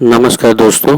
नमस्कार दोस्तों,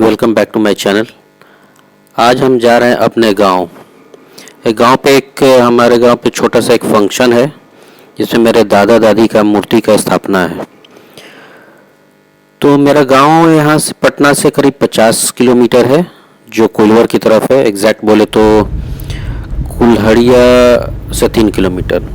welcome back to my channel. आज हम जा रहे हैं अपने गांव। एक गांव पे हमारे गांव पे छोटा सा एक फंक्शन है जिसमें मेरे दादा दादी का मूर्ति का स्थापना है। तो मेरा गांव यहाँ से पटना से करीब 50 किलोमीटर है, जो कोइलवर की तरफ है। एग्जैक्ट बोले तो कुल्हड़िया से 3 किलोमीटर।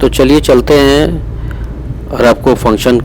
तो चलिए चलते हैं और आपको फंक्शन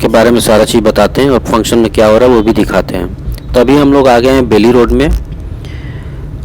के बारे में सारा चीज़ बताते हैं और फंक्शन में क्या हो रहा है वो भी दिखाते हैं। तभी हम लोग आ गए हैं बेली रोड में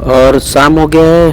और शाम हो गया है,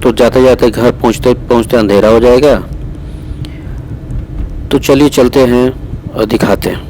तो जाते जाते घर पहुंचते पहुंचते अंधेरा हो जाएगा। तो चलिए चलते हैं और दिखाते हैं।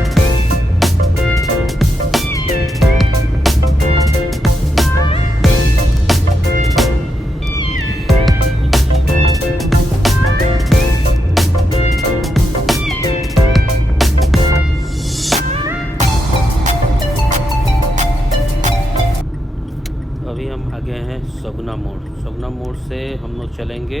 अभी हम आ गए हैं सगुना मोड़। सगुना मोड़ से हम लोग चलेंगे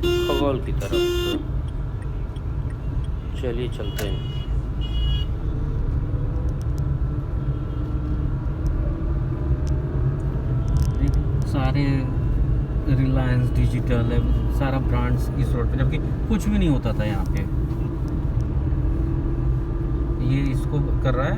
खगौल की तरफ। चलिए चलते हैं। सारे रिलायंस डिजिटल है, सारा ब्रांड्स इस रोड पे, जबकि कुछ भी नहीं होता था यहाँ पे। ये इसको कर रहा है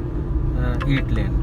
8 लेन।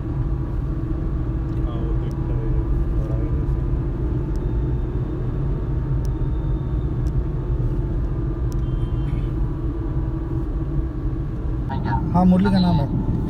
हाँ, मुरली का नाम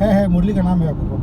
है मुरली का नाम है आपको।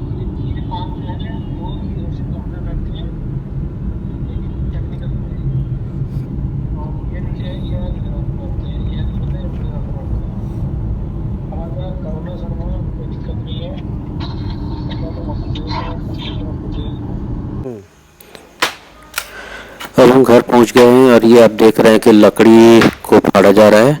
अब हम घर पहुंच गए हैं और ये आप देख रहे हैं कि लकड़ी को फाड़ा जा रहा है।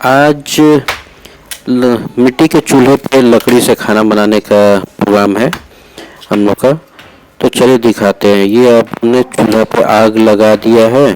आज मिट्टी के चूल्हे पे लकड़ी से खाना बनाने का प्रोग्राम है हम लोग का। तो चलिए दिखाते हैं। ये आपने चूल्हा पे आग लगा दिया है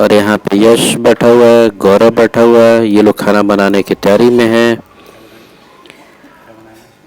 और यहाँ पे यश बैठा हुआ है, गौरव बैठा हुआ है। ये लोग खाना बनाने की तैयारी में हैं।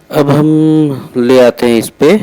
अब हम ले आते हैं इस पे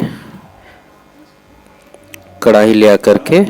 कढ़ाई ले आकर के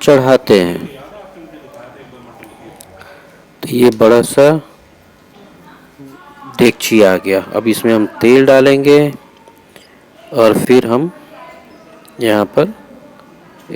चढ़ाते हैं। तो ये बड़ा सा डेगची आ गया। अब इसमें हम तेल डालेंगे और फिर हम यहाँ पर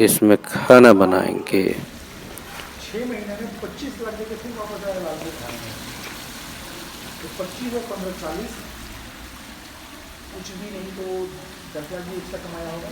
इसमें खाना बनाएंगे। 6 महीने में 25 लाख के फिर वापस आया लाल खाने में। तो 25 और 15 40 कुछ भी नहीं तो 10 लाख भी एक्स्ट्रा कमाया होगा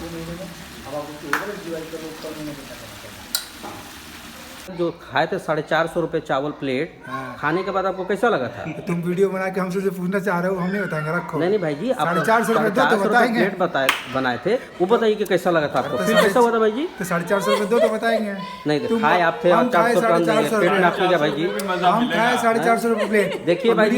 2 महीने में। अब आप उसको एवरेज डिवाइड करो, पर महीने कितना कमाता है। जो खाए थे 450 रुपये चावल प्लेट, खाने के बाद आपको कैसा लगा था? तो तुम वीडियो बना के हमसे जो पूछना चाह रहे हो हम नहीं बताएंगे, रखो। नहीं भाई जी, आप 450 रुपये दो तो बताएंगे। प्लेट बनाए थे, वो बताइए कि कैसा लगा था आपको, फिर कैसा हुआ था भाई जी? तो 450 रुपये दो तो बताएंगे। नहीं तो खाए आप थे, हम खाए 450 450 पेट में आपने क्या भाई जी? हम खाए 450 रुपये प्लेट। देखिए भाई जी,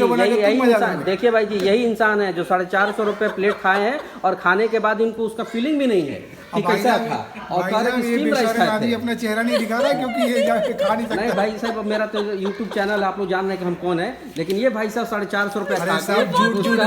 देखिए भाई जी, यही इंसान है जो 450 रुपये प्लेट खाए हैं और खाने के बाद इनको उसका फीलिंग भी नहीं है कि कैसा था। और स्टीम राइस खाए थे। अपना चेहरा नहीं दिखा रहा क्योंकि ये जाके खा नहीं सकता। नहीं भाई साहब, मेरा तो यूट्यूब चैनल है, आप लोग जान रहे हैं कि हम कौन है। लेकिन ये भाई साहब 450 रुपये सब झूठ झूठ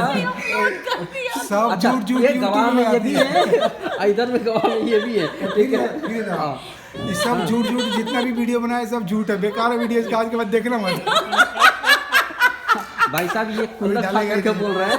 सब झूठ झूठ ये गवाह में ये भी है, इधर में गवाह में ये भी है, ठीक है। ये सब झूठ झूठ जितना भी वीडियो बनाए सब झूठ है, बेकार है वीडियो। आज के बाद देखना मत। भाई साहब ये कुल्ला खा करके बोल रहे हैं।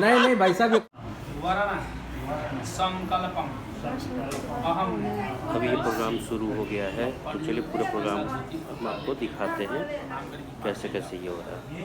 नहीं भाई साहब, अभी ये प्रोग्राम शुरू हो गया है। तो चलिए पूरे प्रोग्राम हम आपको दिखाते हैं कैसे कैसे ये हो रहा है।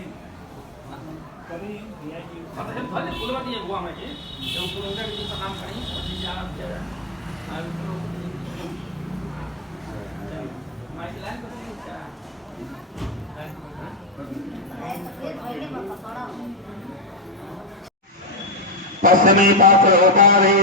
तस्मै पात्र होता रे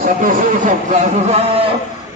सतसु सप्तासु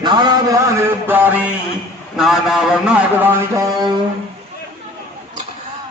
नाना निरुद्धारी नाना वर्णाकृतानि च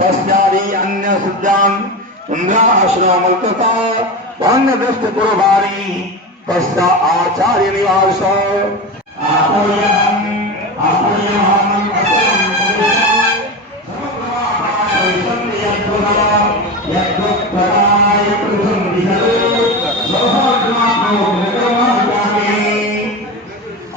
तस्यादि अन्य सिद्धान इंद्राश्रमकृता वन्यदृष्ट पुरभारी तस्या आचार्य निवास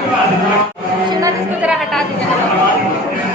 सुना जिसको जरा हटा दीजिए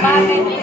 बाहर नहीं।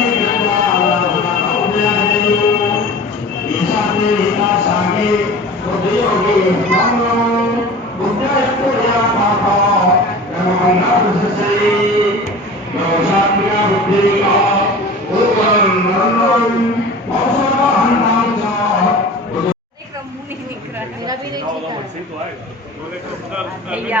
भैया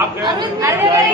आप अरे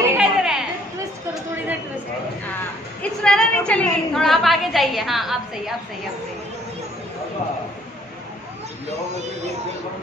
दिखाई दे रहे हैं ट्विस्ट करो थोड़ी देर ट्विस्ट इट्स मैनर नहीं चलेगी थोड़ा आप आगे जाइए हाँ आप सही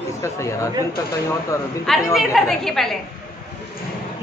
इसका सही है अरविंद का कहीं और तो अरविंद अरविंद इधर देखिए पहले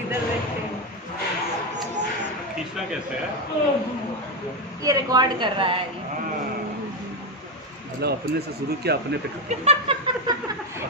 इधर देखते खींचना कैसे है ये रिकॉर्ड कर रहा है मतलब अपने से शुरू किया अपने पे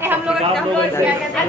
हम लोग क्या कहते हैं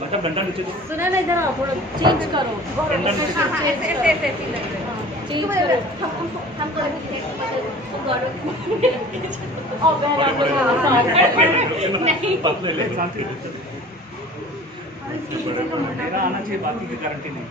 मतलब डंडा नीचे सुना ना इधर आओ थोड़ा चेंज करो ऐसे चेंज करो हम नहीं पतले ले शांति मेरा आना चाहिए बाकी की गारंटी नहीं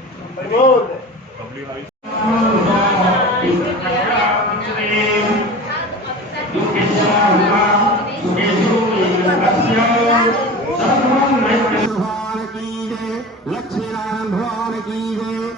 लक्ष्मीनारायण भगवान की जय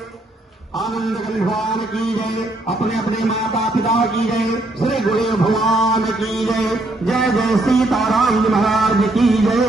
आनंद भगवान की जय अपने अपने माता पिता की जय श्री गुरुदेव भगवान की जय जय जय सीताराम जी महाराज की जय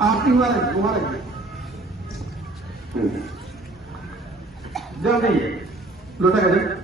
आरती हुआ जल्दी लोटा कर दे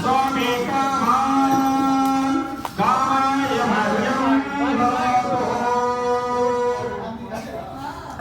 स्वामी कामान कामाय भर्यं भवतु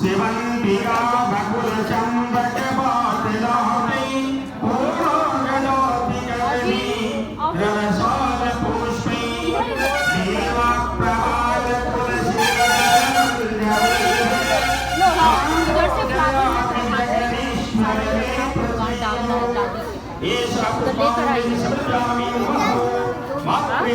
शिवन्तिका बकुल चंबक बातिलाति पूर्णगणोति गगनी रसाल पुष्पे नीला प्रभात तुलसी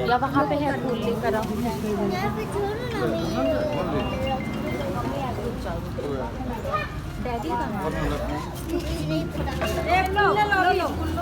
या वहाँ पे है फूल लेकर आओ। डैडी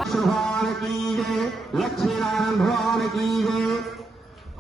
भगवान की जय, लक्ष्मी नारायण भगवान की जय,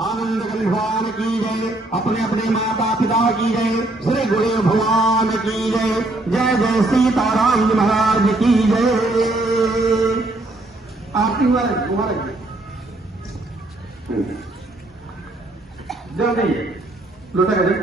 आनंद भगवान की जय, अपने अपने माता पिता की जय, श्री गुरुदेव भगवान की जय, जय जय सीताराम जी महाराज की जय। आरती महाराज जल्दी लोटा कर दे।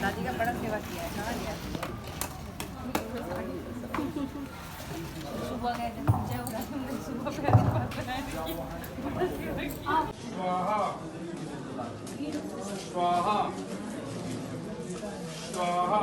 दादी का बड़ा सेवा किया है। सुबह गए थे सुबह स्वाहा स्वाहा स्वाहा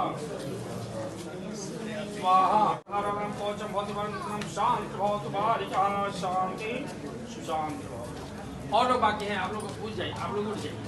स्वाहा हरवं कोचम भवति वरनं शांति भवतु बारिका शांति सुशांति भवतु। और लोग बाकी हैं, आप लोग पूछ जाइए, आप लोग उठ जाइए।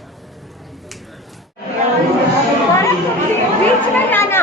बीच में जाना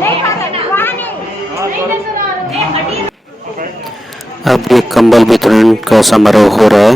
नहीं खाना वहाँ नहीं नजर आ रहा। अब ये कंबल वितरण का समारोह हो रहा है,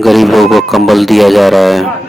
गरीब लोगों को कंबल दिया जा रहा है।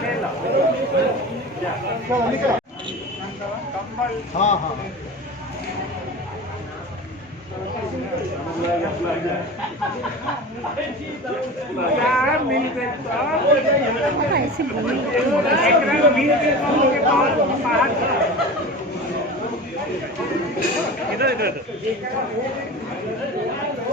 हाँ हाँ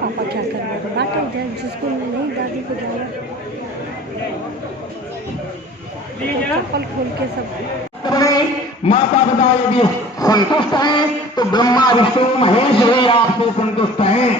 पापा क्या कर रहे हैं? बात इधर जिसको नहीं दादी को जाना चप्पल खोल के सब माता पिता यदि संतुष्ट हैं तो ब्रह्मा विष्णु महेश भी आपसे संतुष्ट हैं।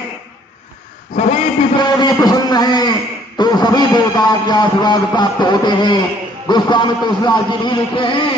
सभी पितरों भी प्रसन्न हैं तो सभी देवता के आशीर्वाद प्राप्त होते हैं। गोस्वामी तुलसीदास जी भी लिखे हैं,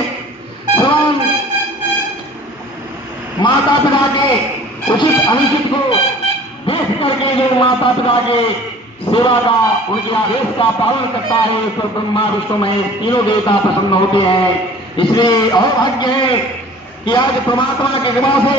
स्वयं माता पिता के उचित अनुचित को देख करके जो माता पिता के सेवा का उनके आदेश का पालन करता है तो ब्रह्मा विष्णु महेश तीनों देवता प्रसन्न होते हैं। इसलिए और भाग्य है कि आज परमात्मा के कृपा से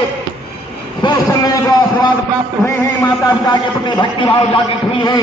श्रेष्ठ को आशीर्वाद प्राप्त हुए हैं। माता पिता के प्रति भक्ति भाव जागृत हुई है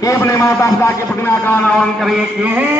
कि अपने माता पिता के प्रतिमा का नाम करें किए हैं।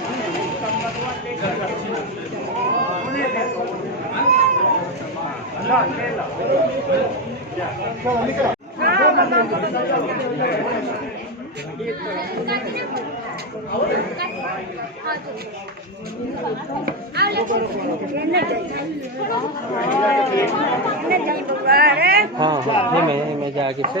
हाँ हाँ मैं जाके से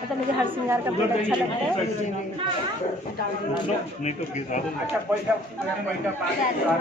मतलब मुझे हर श्रृंगार का बहुत अच्छा लगता है। नहीं तो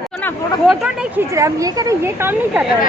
तो ना फोटो नहीं खींच रहे, हम ये करो, ये काम नहीं कर रहे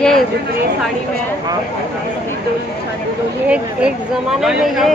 ये साड़ी में एक जमाने में ये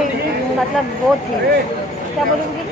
मतलब वो थी, क्या बोलूँगी,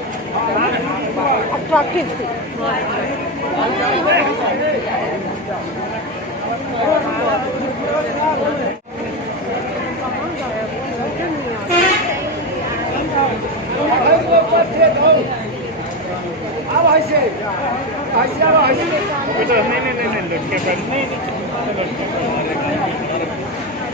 अट्रैक्टिव थी।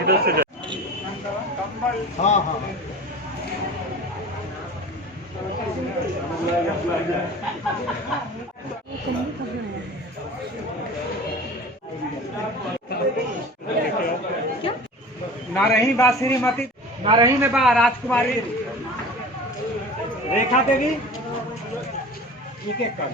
इधर से हाँ हाँ ना रही बा श्रीमती, ना रही में बा राजकुमारी रेखा देवी। एक एक कर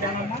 क्या नाम है?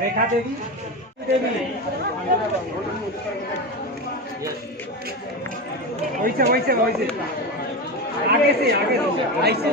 रेखा देवी वैसे वैसे वैसे आगे से ऐसे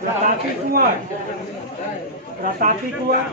प्रतापी कुंवर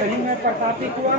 रही में प्रतापी कुंवर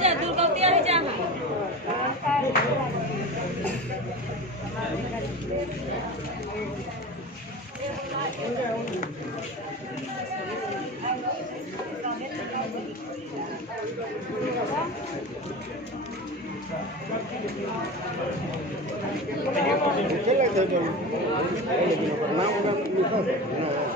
जा दुर्गौती आ जा।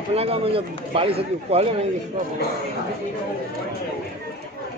अपना गाँव में जब बारिश होती है पहले नहीं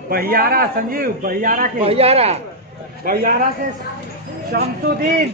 बहियारा संजीव, बहियारा के बहियारा से शमसुद्दीन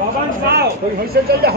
पवन साहब होशे चल जा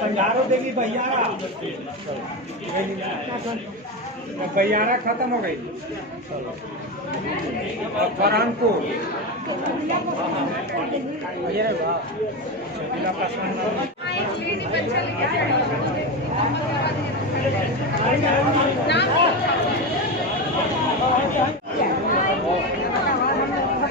संझारो देवी बहियारा। बहियारा खत्म हो गई और फरहानपुर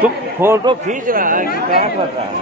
तो फोटो खींच रहा है कि क्या कर रहा है?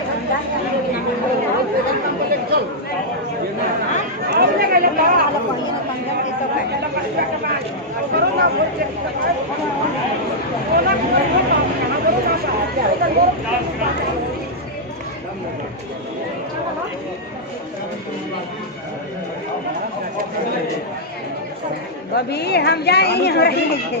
अभी हम जाए ही हो रही थे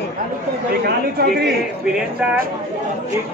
एक आलू चौधरी वीरेंद्र एक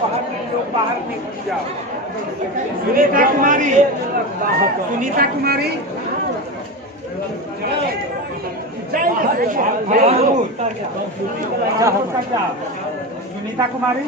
बाहर में लोग बाहर निकल जाओ। सुनीता कुमारी सुनीता कुमारी सुनीता कुमारी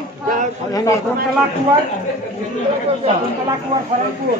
शकुंतला कुंवर फरलपुर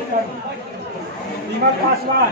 विमल पासवान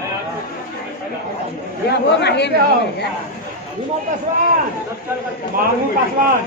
मानू पासवान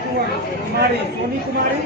सोनी कुमारी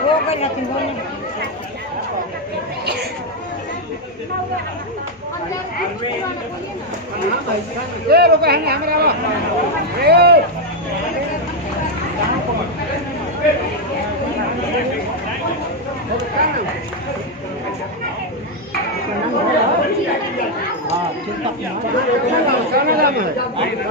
वो कर रखी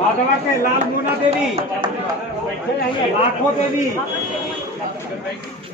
भादवा के लाल मोना देवी लाखों देवी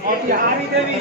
और बिहारी देवी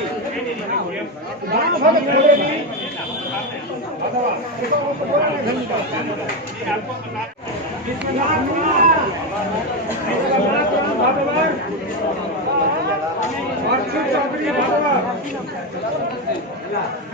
चौधरी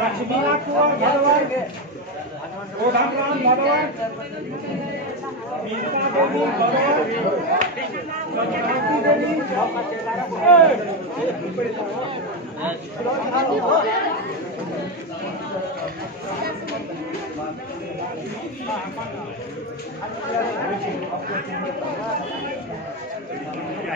लक्ष्मीला कुंवर भगवान गोधाम भगवान मीता देवी भगवान देवी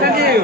संजीव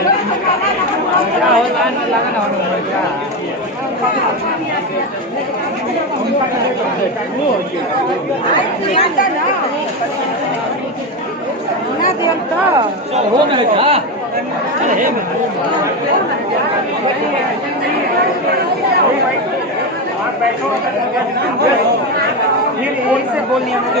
फिर एक से बोलनी है मुझे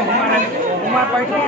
हुमा बैठो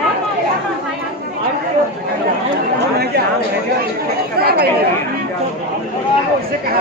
से कहा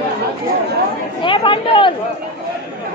ए बंडल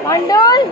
बंडल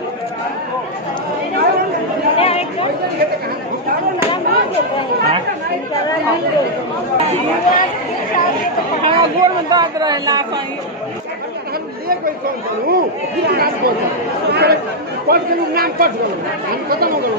गोर में दाद रहे लाख नाम कट खत्म हो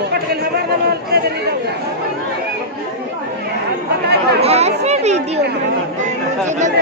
ऐसे वीडियो मुझे लग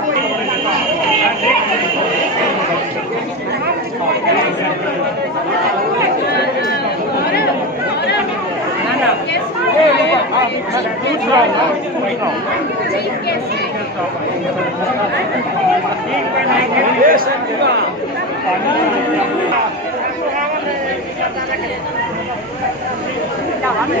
रहा कहला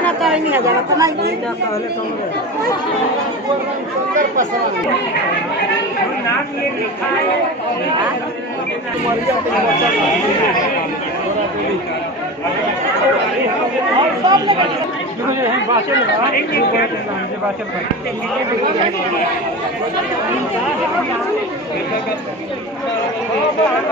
ना कहीं नहीं जाना तो नहीं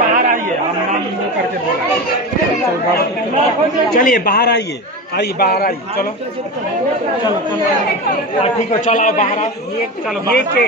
बाहर आइए, हम नाम करके चलिए बाहर आइए, आइए बाहर आइए, चलो चलो चलो ठीक है, चलो आओ बाहर आओ, चलो ये के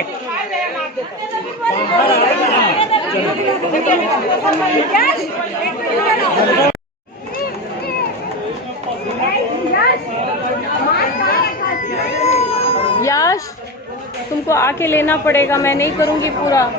यश तुमको आके लेना पड़ेगा, मैं नहीं करूंगी पूरा।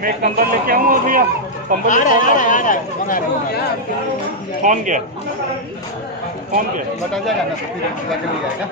मैं एक कंबल लेके आऊँगा भैया, कंबल फोन के बता जाएगा ना, फिर जाके ले जाएगा।